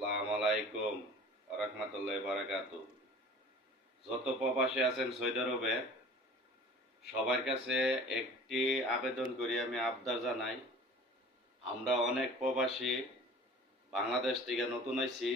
আসসালামু আলাইকুম রাহমাতুল্লাহি বারাকাতু। যত প্রবাসী আছেন সৌদি আরবে সবার কাছে একটি আবেদন করি, আমি আবদার জানাই। আমরা অনেক প্রবাসী বাংলাদেশ থেকে নতুন আইছি,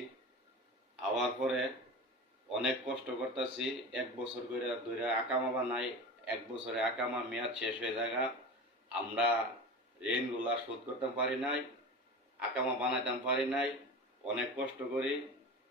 আওয়ার পরে অনেক কষ্ট করতেছি। 1 বছর করে ধরে আকামা বানাই, 1 বছরে আকামা মেয়াদ শেষ হয়ে জায়গা, আমরা ঋণগুলা শোধ করতে পারি নাই, আকামা বানাইতে পারি নাই। অনেক কষ্ট করি।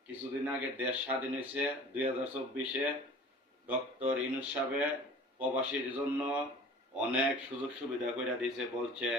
কিছুদিন আগে দেশ স্বাধীন হয়েছে 2024-এ। ডক্টর ইউনূস সাহেব প্রবাসীর জন্য অনেক সুযোগ সুবিধা করে দিয়েছে বলছে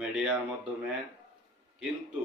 মিডিয়ার মাধ্যমে, কিন্তু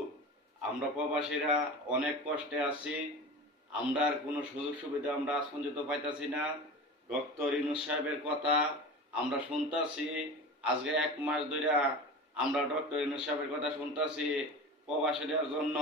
আমরা প্রবাসীরা অনেক কষ্টে আছি। আমরা আর কোনো সুযোগ সুবিধা আমরা আজ পর্যন্ত পাইতাছি না। ডক্টর ইউনূস সাহেবের কথা আমরা শুনতাছি, আজকে 1 মাস ধরে আমরা ডক্টর ইউনূস সাহেবের কথা শুনতাছি। প্রবাসীদের জন্য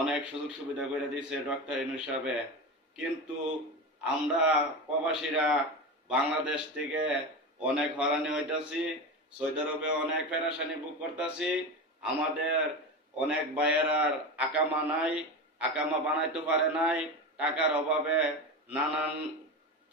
অনেক সুযোগ সুবিধা করে দিয়েছে ডক্টর ইউনূস সাহেব, কিন্তু আমরা প্রবাসীরা বাংলাদেশ থেকে অনেক হয়রানি হইতাছি। সৌদি আরবে অনেক পেরেশানি ভোগ করতেছি। আমাদের অনেক ভাইয়েরার আকামা নাই, আকামা বানাইতে পারে নাই, টাকার অভাবে নানান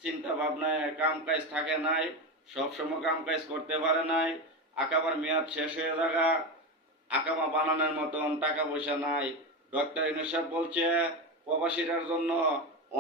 চিন্তা ভাবনায় কাম কাজ থাকে নাই, সবসময় কাম কাজ করতে পারে নাই। আকামার মেয়াদ শেষ হয়ে যাগা, আকামা বানানোর মতন টাকা পয়সা নাই। ডক্টর ইউনূস সাহেব বলছে প্রবাসীদের জন্য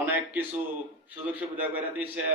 অনেক কিছু সুযোগ সুবিধা করে দিছে।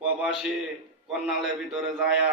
প্রবাসী কন্যালের ভিতরে যায়া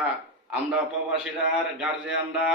আমরা প্রবাসীরা গার্জিয়ানরা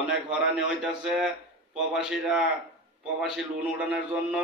অনেক হয়রানি হইতাছে। প্রবাসী লোন উঠানোর জন্য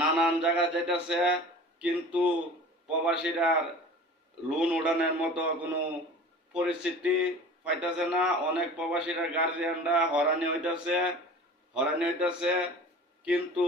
নানান জায়গায় যাইতেছে, কিন্তু প্রবাসীরা লোন উঠানোর মতো কোনো পরিস্থিতি পাইতেছে না। অনেক প্রবাসীরা গার্জিয়ানরা হয়রানি হইতেছে, কিন্তু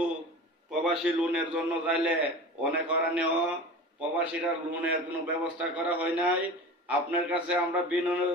প্রবাসী লোনের জন্য যাইলে অনেক হয়রানি প্রবাসীরা লোনের কোনো ব্যবস্থা করা হয় নাই। আপনার কাছে আমরা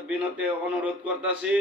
বিনতি অনুরোধ করতেছি,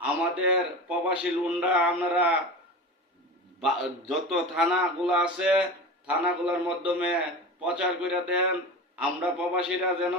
আমাদের প্রবাসী লোনটা আপনারা যত থানাগুলো আছে থানাগুলোর মাধ্যমে প্রচার করে দেন। আমরা প্রবাসীরা যেন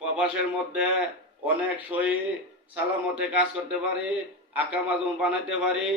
প্রবাসের মধ্যে অনেক সহি সালামতে কাজ করতে পারি, আকামা যেমন বানাইতে পারি,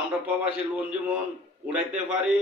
আমরা প্রবাসী লোন যেমন উড়াইতে পারি।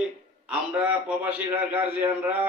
আমরা প্রবাসীরা গার্জিয়ানরা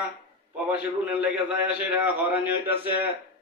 প্রবাসী লোনের লেগে যায় সেরা হয়রানি হইতেছে,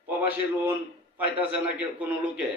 প্রবাসী লোন পাইতেছে না কোনো লোকে।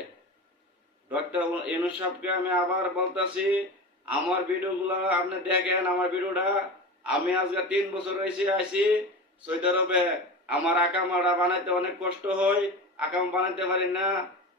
ডক্টর ইউনূস সাহেবকে আমি আবার বলতেছি, আমার ভিডিওগুলো আপনি দেখেন। আমার ভিডিওটা আমি আজকে 3 বছর আইছি সৌদি আরবে। আমার আকামাটা বানাইতে অনেক কষ্ট হয়, আকাম বানাইতে পারি না।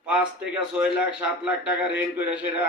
5 থেকে 6 লাখ 7 লাখ টাকা ঋণ করে সেটা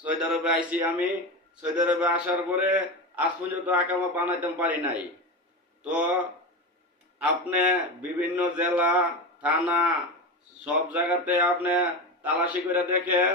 সৌদি আরবে আইছি। আমি সৌদি আরবে আসার পরে আজ পর্যন্ত আকামা বানাইতে পারি নাই। তো আপনি বিভিন্ন জেলা থানা সব জায়গাতে আপনি তালাশি করে দেখেন,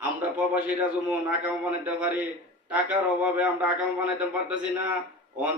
আমরা প্রবাসীরা যেমন আকামা বানাইতে পারি, টাকার অভাবে আমরা আকামা বানাইতে পারতেছি না।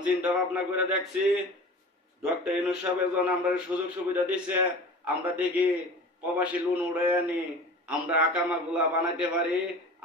চিন্তা ভাবনা করে দেখছি, ডক্টর ইউনূস সাহেব যখন আমরা সুযোগ সুবিধা দিছে, আমরা দেখি প্রবাসী লোন উড়াই আনি, আমরা আকামা গুলা বানাইতে পারি,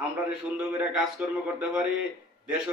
আমরা সুন্দর করে কাজকর্ম করতে পারি, দেশ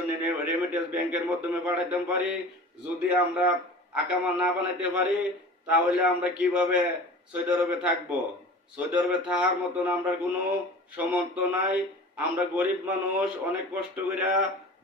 রেমিটেন্স ব্যাংকের মাধ্যমে পাঠাইতে পারি। যদি আমরা আকামা না বানাইতে পারি তাহলে আমরা কিভাবে সৌদি আরবে থাকবো? সৌদি আরবে থাকার মতন আমরা কোনো সমর্থ নাই। আমরা গরিব মানুষ, অনেক কষ্ট করে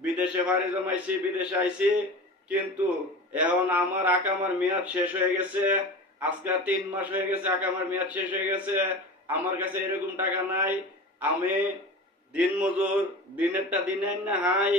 বিদেশে বাড়ি জমাইছি, বিদেশে আইছি, কিন্তু এখন আমার আকামার মেয়াদ শেষ হয়ে গেছে। আজকে 3 মাস হয়ে গেছে আকামার মেয়াদ শেষ হয়ে গেছে। আমার কাছে এরকম টাকা নাই। আমি দিন মজুর, দিনেরটা দিনে না হাই,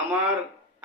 আমার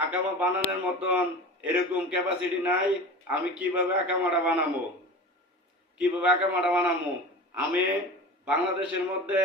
আকামা বানানোর মতন এরকম ক্যাপাসিটি নাই। আমি কিভাবে আকামাটা বানাবো? আমি বাংলাদেশের মধ্যে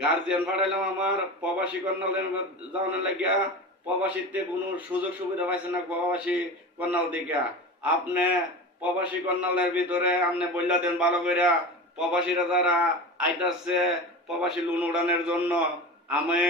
গার্জিয়ান পাঠাইলাম, আমার প্রবাসী কন্যালের যাওয়ানোর লাগিয়া। প্রবাসীতে কোনো সুযোগ সুবিধা পাইছে না প্রবাসী কন্যাল দিকে। আপনি প্রবাসী কন্যালের ভিতরে আপনি বললা দেন ভালো করে, প্রবাসীরা যারা আইতাছে প্রবাসী লোন উড়ানোর জন্য। আমি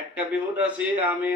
একটা বিপদ আছি, আমি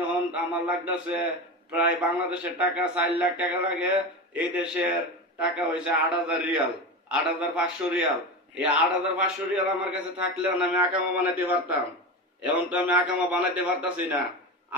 আমার লাগতেছে প্রায় বাংলাদেশের টাকা 4 লাখ টাকা লাগে। এই দেশের টাকা হয়েছে 8,000 রিয়াল, 8,500 রিয়াল। এই 8,500 রিয়াল আমার কাছে থাকলে আমি আকামা বানাইতে পারতাম। এখন তো আমি আকামা বানাইতে পারতাছি না।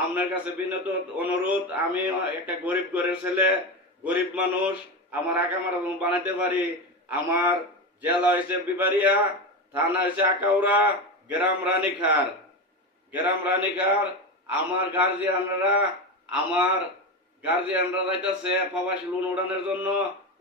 আপনার কাছে বিনত অনুরোধ, আমি একটা গরিব ঘরের ছেলে, গরিব মানুষ, আমার আকামাটা বানাইতে পারি। আমার জেলা হয়েছে বিবারিয়া, থানা হয়েছে আকাউরা, গ্রাম রানীখার। আমার গার্জিয়ানরা আমার গার্জিয়ানরা যাইতেছে প্রবাসী লোন উঠানোর জন্য,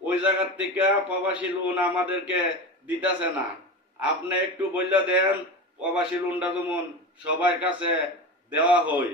ওই জায়গার থেকে প্রবাসী লোন আমাদেরকে দিতেছে না। আপনি একটু বললে দেন প্রবাসী লোনটা যেমন সবার কাছে দেওয়া হয়।